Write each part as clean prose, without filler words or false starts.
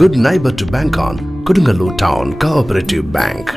Good neighbour to bank on Kodungallur town cooperative bank.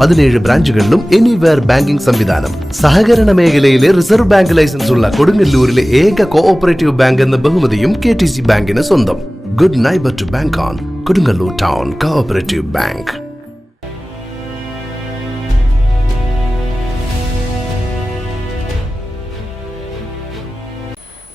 17 ബ്രാഞ്ചുകളിലും anywhere banking സംവിധാനം. സഹകരണ മേഖലയിലെ റിസർവ് ബാങ്ക് ലൈസൻസ് ഉള്ള കൊടുങ്ങല്ലൂരിലെ ഏക കോഓപ്പറേറ്റീവ് ബാങ്ക് എന്ന ബഹുമതിയും KTC ബാങ്കിന് സ്വന്തം. Good neighbour to bank on Kodungallur town cooperative bank.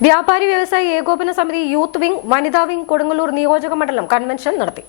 വ്യാപാരി വ്യവസായി ഏകോപന സമിതി യൂത്ത് വിംഗ് വനിതാ വിംഗ് കൊടുങ്ങല്ലൂർ നിയോജക മണ്ഡലം കൺവെൻഷൻ നടത്തി.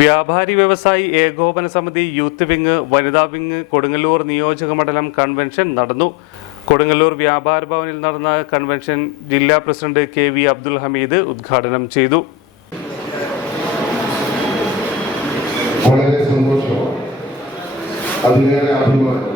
വ്യാപാരി വ്യവസായി ഏകോപന സമിതി യൂത്ത് വിംഗ് വനിതാ വിംഗ് കൊടുങ്ങല്ലൂർ നിയോജക മണ്ഡലം കൺവെൻഷൻ നടന്നു. കൊടുങ്ങല്ലൂർ വ്യാപാര ഭവനിൽ നടന്ന കൺവെൻഷൻ ജില്ലാ പ്രസിഡന്റ് KV അബ്ദുൽ ഹമീദ് ഉദ്ഘാടനം ചെയ്തു. വളരെ സന്തോഷമാണ്, അതിലേറെ അഭിമാനം.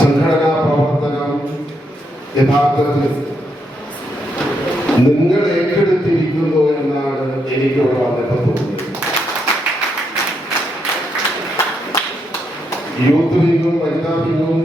സംഘടനാ പ്രവർത്തനം യഥാർത്ഥത്തിൽ നിങ്ങൾ ഏറ്റെടുത്തിരിക്കുന്നു എന്നാണ് എനിക്കിവിടെ വന്നപ്പോൾ തോന്നിയത്. യൂത്ത് വിംഗും വനിതാ വിംഗും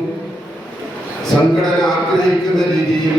സംഘടന ആഗ്രഹിക്കുന്ന രീതിയിൽ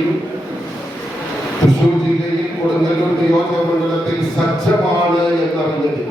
തൃശൂർ ജില്ലയിൽ കൊടുങ്ങല്ലൂർ നിയോജക മണ്ഡലത്തിൽ സജ്ജമാണ് എന്നറിഞ്ഞതിൽ,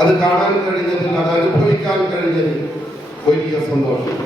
അത് കാണാൻ കഴിഞ്ഞതിൽ, അത് അനുഭവിക്കാൻ കഴിഞ്ഞതിൽ വലിയ സന്തോഷം.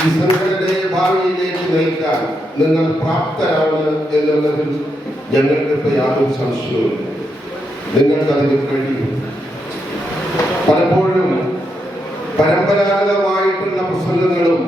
ഈ സംഘടനയെ ഭാവിയിലേക്ക് നയിക്കാൻ നിങ്ങൾ പ്രാപ്തരാണ് എന്നുള്ളതിൽ ഞങ്ങൾക്ക് യാതൊരു സംശയവും. നിങ്ങൾക്കതിന് കഴിയും. പലപ്പോഴും പരമ്പരാഗതമായിട്ടുള്ള പ്രസംഗങ്ങളും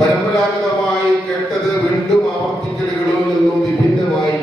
പരമ്പരാഗതമായി കേട്ടത് വീണ്ടും ആവർത്തിക്കലുകളിൽ നിന്നും വിഭിന്നമായി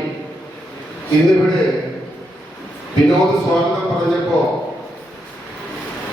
ഇന്നിവിടെ വിനോദ് സ്വാഗതം പറഞ്ഞപ്പോ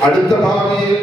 അടുത്ത ഭാവിയിൽ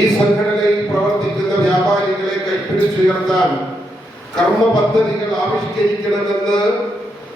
ഈ സംഘടനയിൽ പ്രവർത്തിക്കുന്ന വ്യാപാരികളെ കൈപ്പിടിച്ചുയർത്താൻ കർമ്മ പദ്ധതികൾ ആവിഷ്കരിക്കണമെന്ന്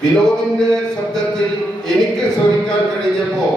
വിനോദിന്റെ ശബ്ദത്തിൽ എനിക്ക് ശ്രമിക്കാൻ കഴിഞ്ഞപ്പോ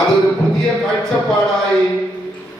അതൊരു പുതിയ കാഴ്ചപ്പാടായി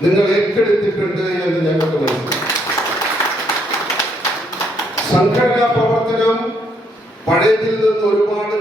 നിങ്ങൾ ഏറ്റെടുത്തിട്ടുണ്ട് എന്ന് ഞങ്ങൾക്ക് മനസ്സിലായി. സംഘടനാ പ്രവർത്തനം പഴയതിൽ നിന്ന് ഒരുപാട്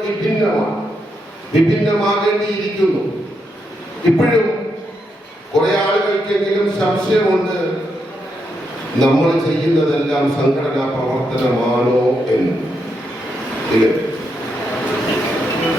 വിഭിന്നമാകേണ്ടിയിരിക്കുന്നു. ഇപ്പോഴും കുറെ ആളുകൾക്കെങ്കിലും സംശയമുണ്ട്, നമ്മൾ ചെയ്യുന്നതെല്ലാം സംഘടനാ പ്രവർത്തനമാണോ എന്ന്.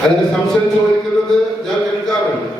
അതിന് സംശയം ചോദിക്കുന്നത് ഞാൻ കേൾക്കാറുണ്ട്.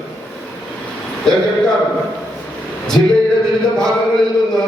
ജില്ലയുടെ വിവിധ ഭാഗങ്ങളിൽ നിന്ന്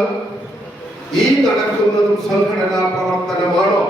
ഈ നടക്കുന്നതും സംഘടനാ പ്രവർത്തനമാണോ?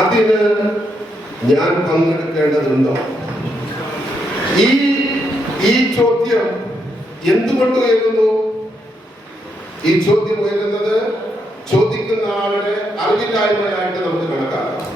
അതിന് ഞാൻ പങ്കെടുക്കേണ്ടതുണ്ടോ? ഈ ചോദ്യം എന്തുകൊണ്ട് ഉയരുന്നു? ഈ ചോദ്യം ഉയരുന്നത് ചോദിക്കുന്ന ആളുടെ അറിവില്ലായ്മയായിട്ട് നമുക്ക് കണക്കാക്കാം.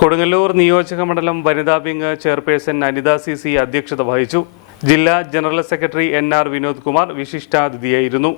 കൊടുങ്ങല്ലൂർ നിയോജക മണ്ഡലം വനിതാ വിംഗ് ചെയർപേഴ്സൺ അനിത CC അധ്യക്ഷത വഹിച്ചു. ജില്ലാ general secretary NR Vinod Kumar വിശിഷ്ടാതിഥിയായിരുന്നു.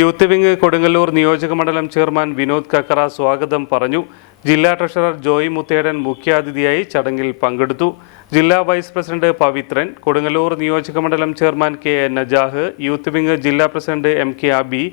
യൂത്ത് വിംഗ് കൊടുങ്ങല്ലൂർ നിയോജക മണ്ഡലം ചെയർമാൻ വിനോദ് കക്കറ സ്വാഗതം പറഞ്ഞു. ജില്ലാ ട്രഷറർ ജോയ് മുത്തേടൻ മുഖ്യാതിഥിയായി ചടങ്ങിൽ പങ്കെടുത്തു. ജില്ലാ വൈസ് പ്രസിഡന്റ് പവിത്രൻ, കൊടുങ്ങല്ലൂർ നിയോജക മണ്ഡലം chairman K Najah, youth wing ജില്ലാ പ്രസിഡന്റ് MK അബി,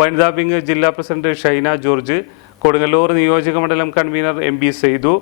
വനിതാ വിംഗ് ജില്ലാ പ്രസിഡന്റ് ഷൈന ജോർജ്, കൊടുങ്ങല്ലൂർ നിയോജക മണ്ഡലം convener MB Saidu,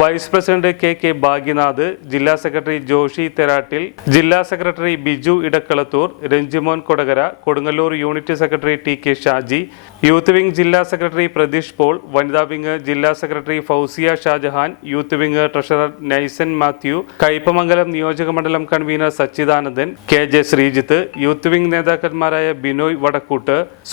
vice president KK Bhagyanath, ജില്ലാ സെക്രട്ടറി ജോഷി തെരാട്ടിൽ, ജില്ലാ secretary Biju Idakkalathur, Ranjimon Kodakara, Kodungallur unit secretary TK Shaji, youth wing ജില്ലാ സെക്രട്ടറി പ്രതീഷ് പോൾ, വനിതാ വിംഗ് ജില്ലാ secretary Fousiya Shajahan, youth wing treasurer Naison Mathew, Kaipamangalam നിയോജക മണ്ഡലം convener Sachidanandan, KJ Sreejith, youth wing നേതാക്കന്മാരായ Binoy Vadakkoot,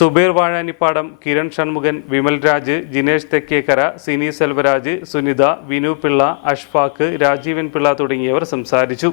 Subeer വാഴാനിപ്പാടം, Kiran Shanmughan, Vimal Raj, Jinesh Thekkekara, Sini Selvaraj, Sunitha, Vinu Pillai, Ashfaq, Rajeevan Pillai തുടങ്ങിയവർ സംസാരിച്ചു.